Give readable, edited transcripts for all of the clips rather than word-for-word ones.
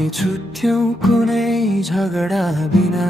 हामी छुट्यौं कुनै झगडा बिना,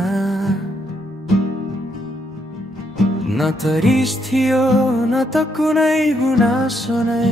न त रिस थियो न त कुनै गुनासो नै।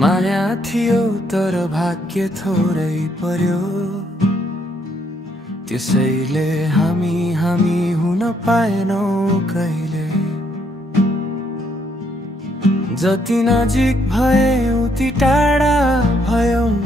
माया थियो तर भाग्य थोरै पर्यो, त्यसैले हामी हुन पाएनौं कहिले। जति नजिक भए उति टाढा भयौं,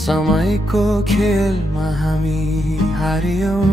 समयको खेलमा हामी हार्यौं।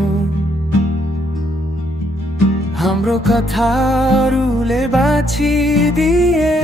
हाम्रो कथाहरूले बाछिदिए,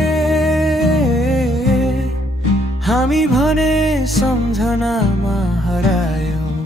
हामी भने सम्झनामा हरायौं।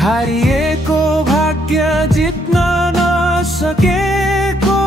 हारिएको भाग्य जित्न नसकेको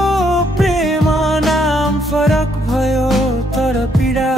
प्रेम नाम फरक भयो, तर पीडा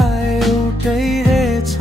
एउटै रहेछ।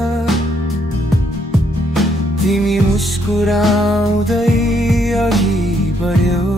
तिमी मुस्कुराउँदै अघि बढ्यौ,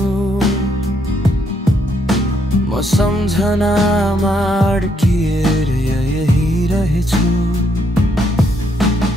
म सम्झनामा अड्किएर यही रहेछु।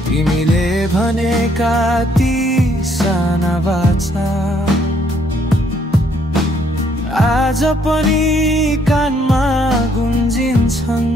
तिमीले भनेका ती साना वाचा आज पनि कानमा गुन्जिन्छन्।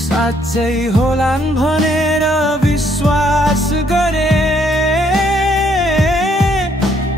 साँच्चै होलान् भनेर विश्वास गरे,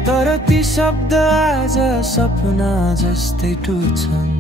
तर ती शब्द आज सपना जस्तै टुट्छन्।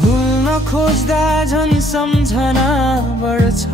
भुल्न खोज्दा झन् सम्झना बढ्छ,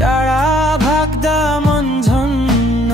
टाढा भाग्दा मन झन्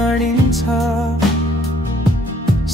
अडिन्छ।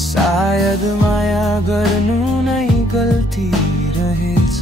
सायद माया गर्नु नै गल्ती रहेछ,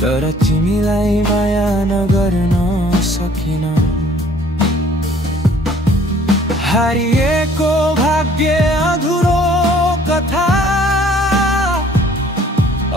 तर तिमीलाई माया नगर्न सकिन। हारिएको भाग्य अधुरो कथा,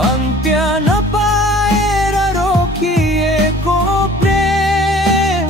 अन्त्य नपाएर रोकिएको प्रेम।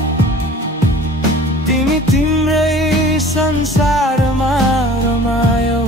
तिमी तिम्रै संसारमा रमायौ,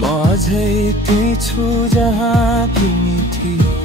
म अझै त्यही छु जहाँ तिमी थियौ।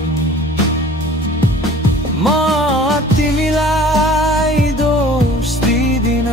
म तिमीलाई दोष दिदिन,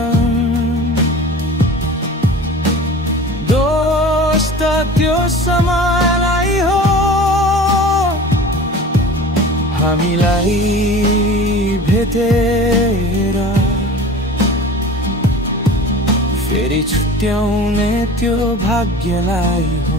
दोष त त्यो समयलाई हो। हामीलाई भेटेर फेरि छुट्याउने त्यो भाग्यलाई हो।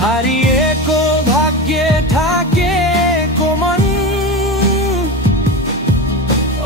हारिएको भाग्य थाकेको मन,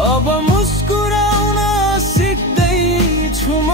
अब मुस्कुराउन सिक्दैछु म।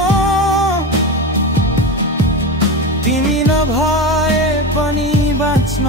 तिमी नभए पनि बाँच्न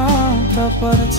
त पर्छ,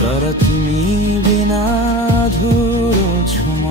तर तिमी बिना अधुरो छु म।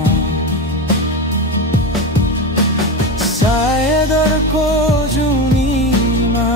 सायद अर्को जुनीमा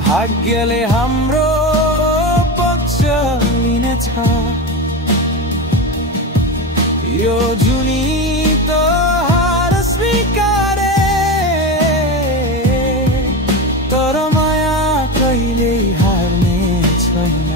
भाग्यले हाम्रो पक्ष लिनेछ। यो जुनी त हार स्वीकारे, तर माया कहिल्यै हार्ने छैन।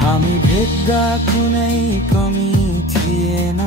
हामी भेट्दा कुनै कमी थिएन,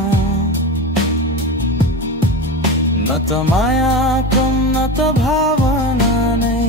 न त माया कम न त भावना नै।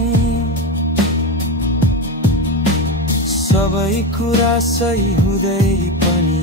सबै कुरा सही हुँदै पनि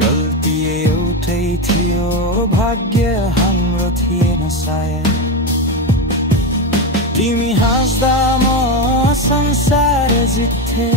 गल्ती एउटै थियो, भाग्य हाम्रो थिएन सायद। तिमी हाँस्दा म संसार जित्थे,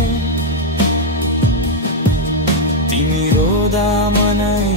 तिमी रोदा मनै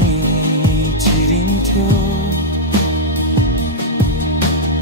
चिरिन्थ्यो।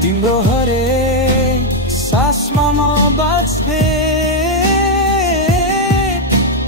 तिम्रो हरेक सासमा म बाँच्थे,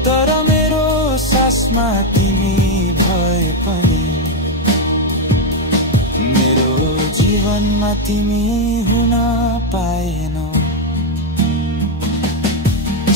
तर मेरो सासमा तिमी भए पनि मेरो जीवनमा तिमी हुन पाएनौ।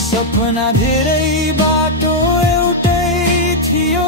सपना धेरै बाटो एउटै थियो,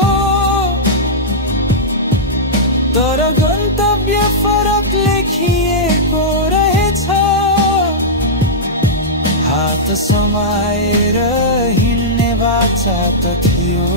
तर गन्तव्य फरक लेखिएको रहेछ। हात समाएर हिँड्ने बाचा त थियो,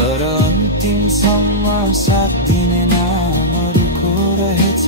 तर अन्तिमसम्म साथ दिने नामहरूको रहेछ।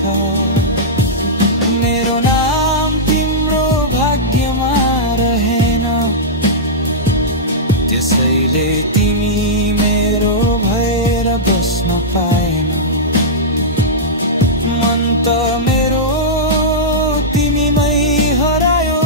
मेरो नाम तिम्रो भाग्यमा रहेन, त्यसैले तिमी मेरो भएर बस्न पाएन। मन त मेरो तिमीमै हरायो,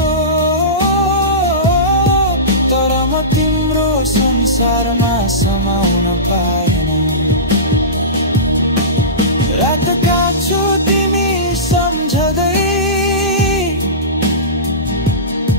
तर म तिम्रो संसारमा समाउन पाएन। रात काट्छु तिमी सम्झदै,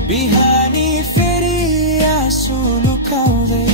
बिहानी फेरि आँसु लुकाउँदै।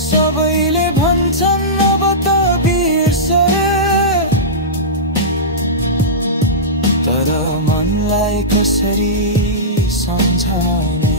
सबैले भन्छन् अब त बिर्स रे, तर मनलाई कसरी सम्झाउने।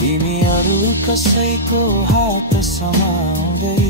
तिमी अरू कसैको हात समाउँदै,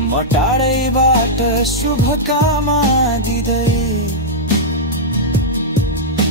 म टाढैबाट शुभकामना दिँदै।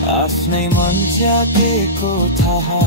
आफ्नै मन च्यातेको थाहा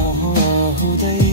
हुँदै,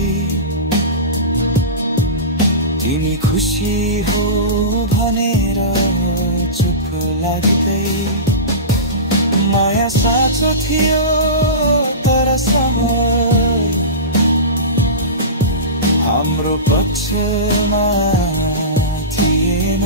तिमी खुसी हो भनेर चुप लाग्दै। माया साँचो थियो तर समय हाम्रो पक्षमा थिएन।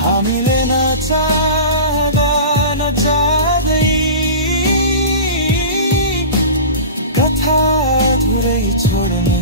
हामीले नचाहँदा नचाहँदै कथा अधुरै छोड्नु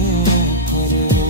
पर्यो।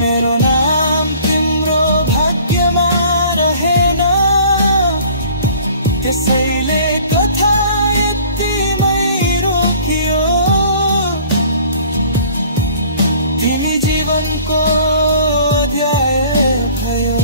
मेरो नाम तिम्रो भाग्यमा रहेन, त्यसैले कथा यतिमै रोकियो। तिमी जीवनको अध्याय भयो,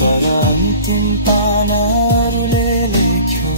तर अन्तिम पानाहरूले लेख्यो।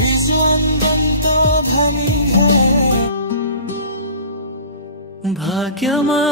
रिजवान बन्तो भनी है, भाग्यमा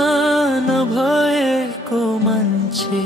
नभएको मान्छे।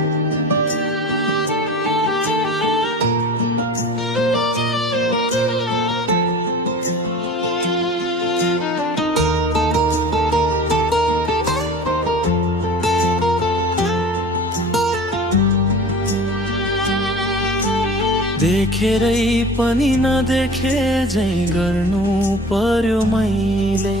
देखेरै पनि नदेखे झै गर्नु पर्यो मैले।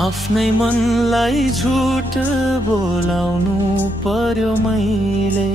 आफ्नै मनलाई झुट बोलाउनु पर्यो मैले।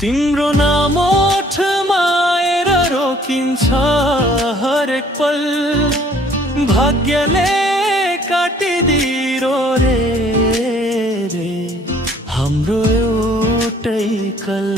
तिम्रो नाम ओठमा आएर रोकिन्छ हरेक पल, भाग्यले काटिदियो रे हाम्रो एउटै कल।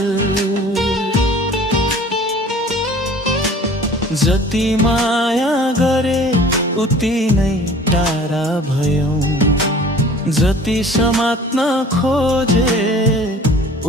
जति माया गरे उति नै टाढा भयौ, जति समात्न खोजे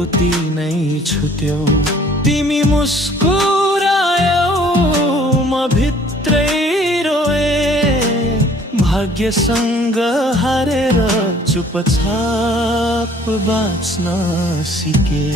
उति नै छुट्यौ। तिमी मुस्कुरायौ म भित्रै रोए, भाग्यसँग हारेर चुपचाप बाँच्न सिके।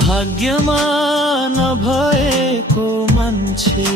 भाग्यमा नभएको मान्छे,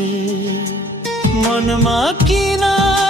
मनमा किन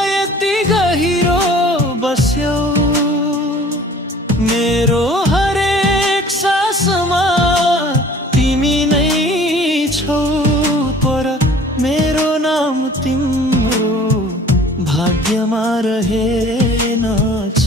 यति गहिरो बस्यौ। मेरो हरेक सासमा तिमी नै छौ, पर मेरो नाम तिम्रो भाग्यमा रहेन छ।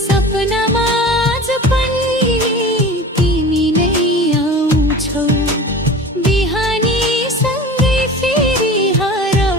सपनामा आज पनि तिमी नै आउँछौ, बिहानी सँगै फेरि हराउँछौ।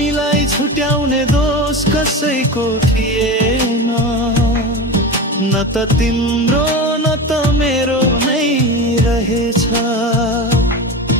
हामीलाई छुट्याउने दोष कसैको थिएन, न त तिम्रो न त मेरो नै रहेछ।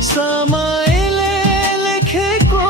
समयले लेखेको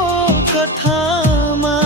कथामा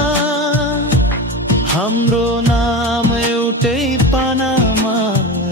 हाम्रो नाम एउटै पानामा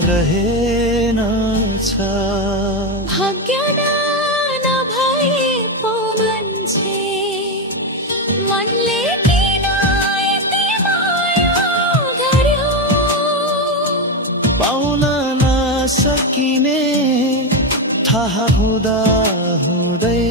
रहेनछ। भाग्य नभएको मान्छे मनले किन यति माया गर्यो, पाउन नसकिने थाहा हुँदा हुँदै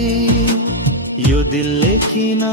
यो दिलले किन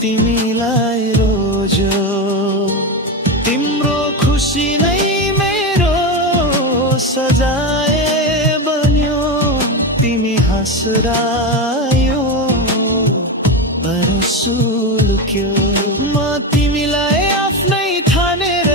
तिमीलाई रोज्यो। तिम्रो खुसी नै मेरो सजाय बन्यो, तिमी हाँस्रायो भरोसो लुक्यो। म तिमीलाई आफ्नै ठानेर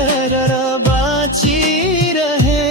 बाँचिरहे,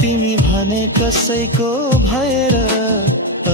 तिमी भने कसैको भएर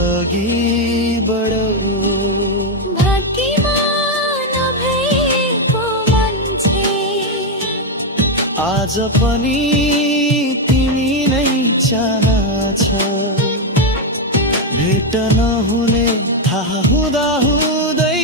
अघि बढो। भाग्यमा नभएको मान्छे आज पनि तिमी नै चाहन्छ। भेट नहुने थाहा हुँदा हुँदै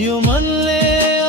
यो मनले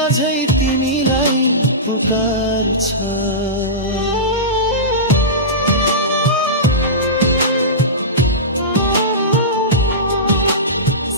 अझै तिमीलाई पुकार्छ।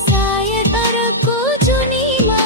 सायद अर्को जुनीमा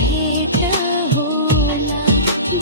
भेट होला,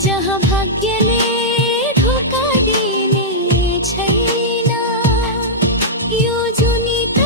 जहाँ भाग्यले धोका दिने छैन। यो जुनी त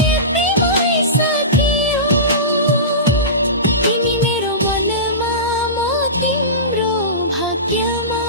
यतिमै सकियो, तिमी मेरो मनमा म तिम्रो भाग्यमा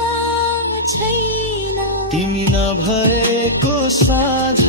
छैन। तिमी नभएको साँझ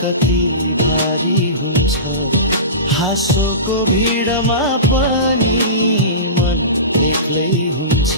कति भारी हुन्छ, हाँसोको भिडमा पनि मन एक्लै हुन्छ।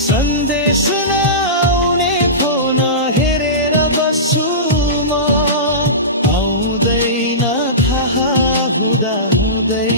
सन्देश नआउने फोन हेरेर बस्छु म, आउँदैन थाहा हुँदा हुँदै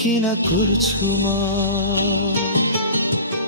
किन कुर्छु म।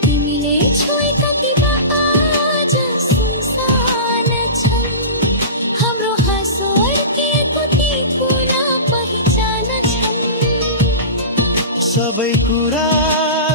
तिमीले छोएका दिवा आज सुनसान छन्, हाम्रो हाँसो अड्किएको ती पुनः पहिचान छन्। सबै कुरा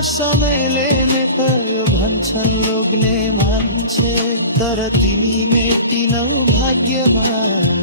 समयले नै भयो भन्छन् लोग्ने मान्छे, तर तिमी मेटिनौ भाग्यमा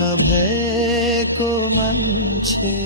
नभएको मान्छे।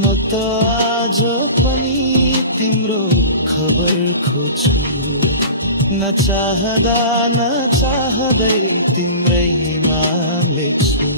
म त आज पनि तिम्रो खबर खोज्छु, नचाहदा नचाहदै तिम्रै नाम लेख्छु।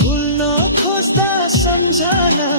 भुल्न खोज्दा सम्झना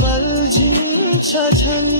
बल्झिन्छ झन्,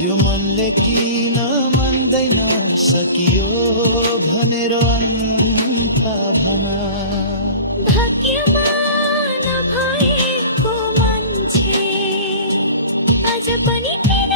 यो मनले किन मान्दैन सकियो भनेर अन्त भना। भाग्यमा नभएको मान्छे आज पनि किन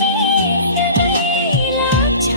नै लाग्छ।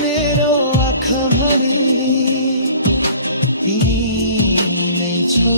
मेरो आँखाभरि तिमी नै छौ,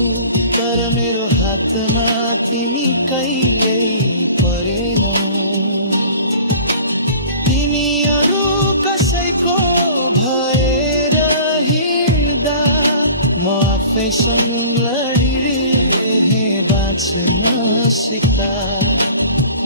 तर मेरो हातमा तिमी कहिल्यै परेनौ। तिमी अरू कसैको भएर हिँड्दा म आफैसँग लडिरहे बाँच्न सिक्दा।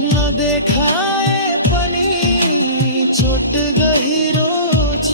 नदेखाए पनि चोट गहिरो छ,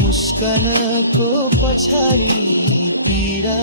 मुस्कानको पछाडि पीडा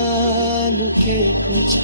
लुकेको छ।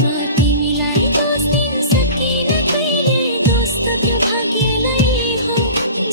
म तिमीलाई दोष दिन सकिन कहिले, दोष त त्यो भाग्यलाई हो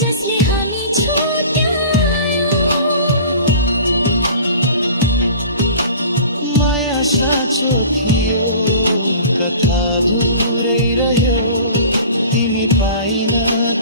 जसले हामी छुट्यायो। माया साँचो थियो कथा धुरै रह्यो, तिमी पाइन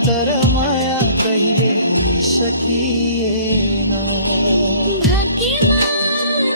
तर माया कहिले सकिएन। भाग्यमा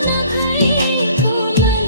नभएको मन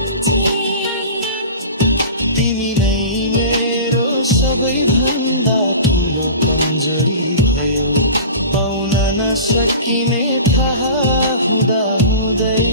सकिने थाहा हुँदा हुँदै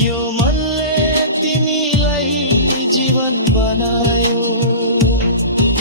यो मनले तिमीलाई जीवन बनायो।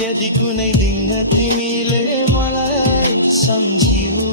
यदि कुनै दिन तिमीले मलाई सम्झियो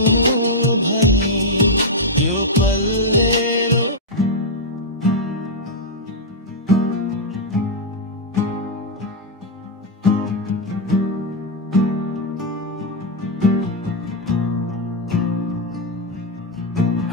भने यो पल्लेरो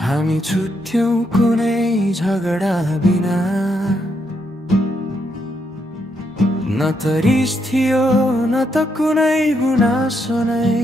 हामी छुट्यौं कुनै झगडा बिना, न त रिस थियो न त कुनै गुनासो नै।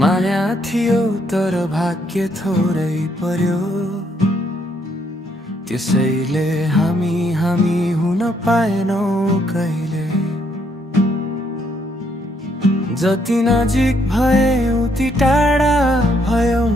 माया थियो तर भाग्य थोरै पर्यो, त्यसैले हामी हुन पाएनौं कहिले। जति नजिक भए उति टाढा भयौं,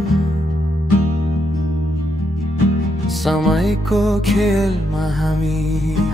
समयको खेलमा हामी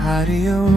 हार्यौं।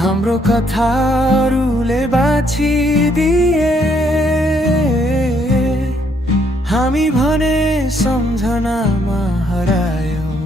हाम्रो कथाहरूले बाछिदिए, हामी भने सम्झनामा हरायौं।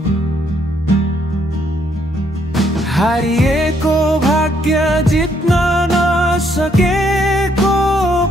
हारिएको भाग्य जित्न नसकेको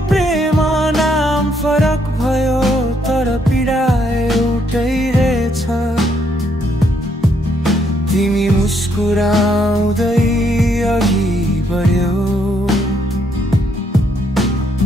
प्रेम नाम फरक भयो, तर पीडा एउटै रहेछ। तिमी मुस्कुराउँदै अघि बढ्यौ,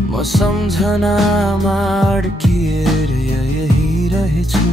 म सम्झनामा अड्किएर यही रहेछु।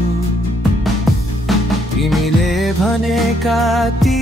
तिमीले भनेका ती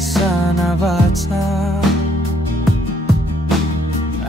साना बाचा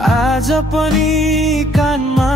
आज पनि कानमा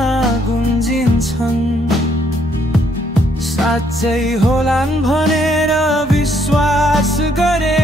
गुन्जिन्छन्। साँच्चै होलान् भनेर विश्वास गरे,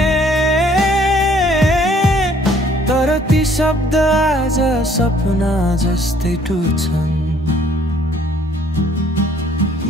तर ती शब्द आज सपना जस्तै टुट्छन्।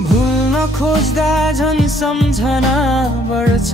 भुल्न खोज्दा झन् सम्झना बढ्छ,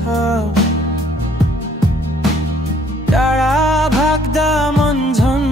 टाढा भाग्दा मन झन्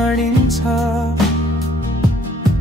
अडिन्छ।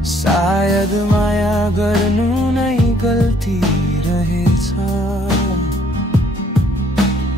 सायद माया गर्नु नै गल्ती रहेछ,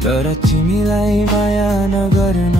तर तिमीलाई माया नगर्न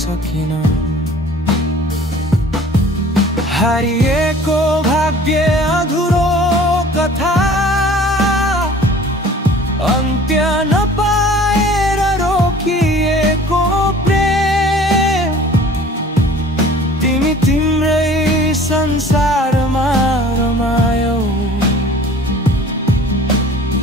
सकिन। हारिएको भाग्य अधुरो कथा, अन्त्य नपाएर रोकिएको प्रेम। तिमी तिम्रै संसारमा रमायौ,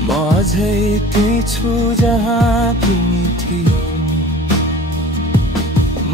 म अझै त्यही छु जहाँ तिमी थियौ।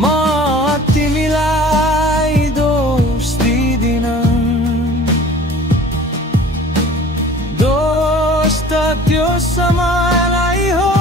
म तिमीलाई दोष दिदिन, दोष त त्यो समयलाई हो।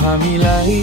हामीलाई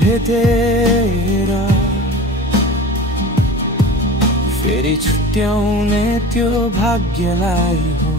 भेटेर फेरि छुट्याउने त्यो भाग्यलाई हो।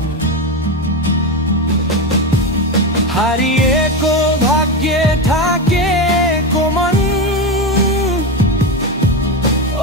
हारिएको भाग्य थाकेको मन,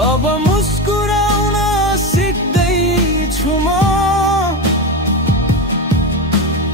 अब मुस्कुराउन सिक्दैछु म।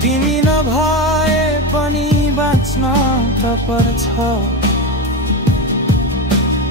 तिमी नभए पनि बाँच्न त पर्छ,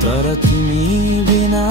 तर तिमी बिना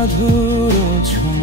अधुरो छु म।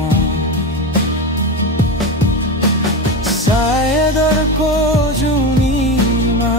सायद अर्को जुनीमा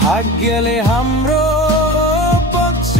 भाग्यले हाम्रो पक्ष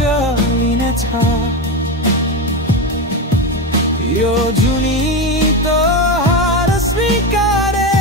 लिनेछ। यो जुनी त हार स्वीकारे,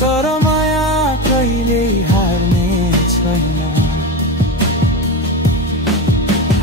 तर माया कहिल्यै हार्ने छैन।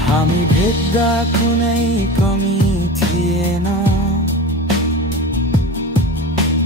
हामी भेट्दा कुनै कमी थिएन,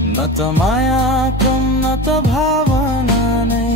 न त माया कम न त भावना नै।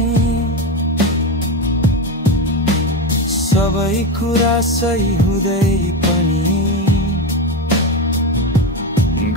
सबै कुरा सही हुँदै पनि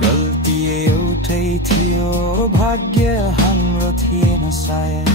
गल्ती एउटै थियो, भाग्य हाम्रो थिएन सायद।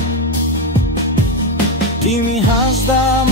तिमी हाँस्दा म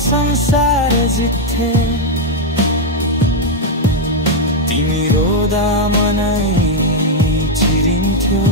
संसार जित्थे, तिमी रोदा मनै चिरिन्थ्यो।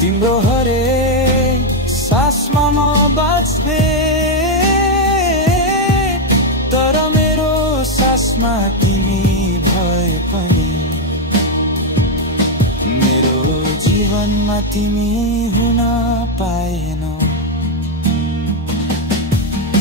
तिम्रो हरेक सासमा म बाँच्थे, तर मेरो सासमा तिमी भए पनि मेरो जीवनमा तिमी हुन पाएनौ।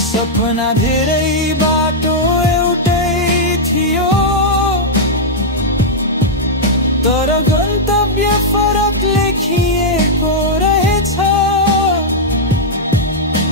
सपना धेरै बाटो एउटै थियो, तर गन्तव्य फरक लेखिएको रहेछ।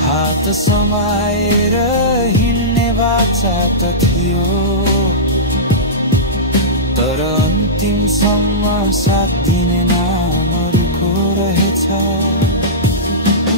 हात समाएर हिँड्ने बाचा त थियो, तर अन्तिमसम्म साथ दिने नामहरूको रहेछ।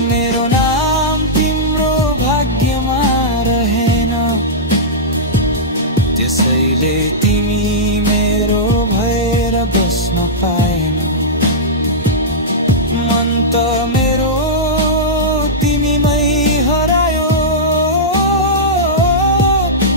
मेरो नाम तिम्रो भाग्यमा रहेन, त्यसैले तिमी मेरो भएर बस्न पाएनौ। मन त मेरो तिमीमै हरायो,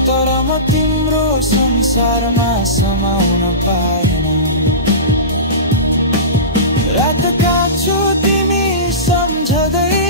तर म तिम्रो संसारमा समाउन पाएन। रात काट्छु तिमी सम्झदै,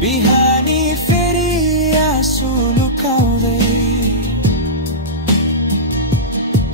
बिहानी फेरि आँसु लुकाउँदै।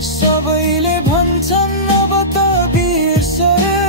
सबैले भन्छन् अब त बिर्स रे,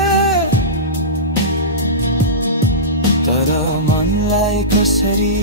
तर मनलाई कसरी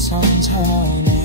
सम्झाउने।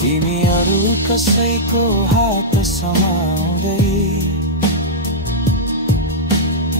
तिमी अरू कसैको हात समाउँदै,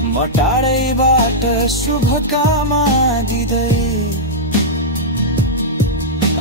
म टाढैबाट शुभकामना दिँदै।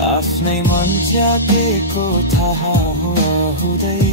आफ्नै मन च्यातेको थाहा हुँदै,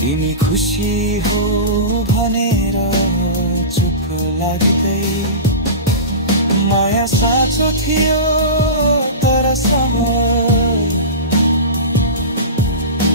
तिमी खुसी हो भनेर चुप लाग्दै। माया साँचो थियो तर समय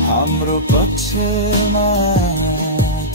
हाम्रो पक्षमा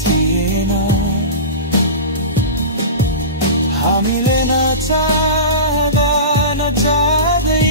थिएन। हामीले नचाहँदा नचाहँदै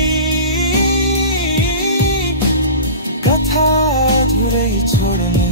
कथा अधुरै छोड्नु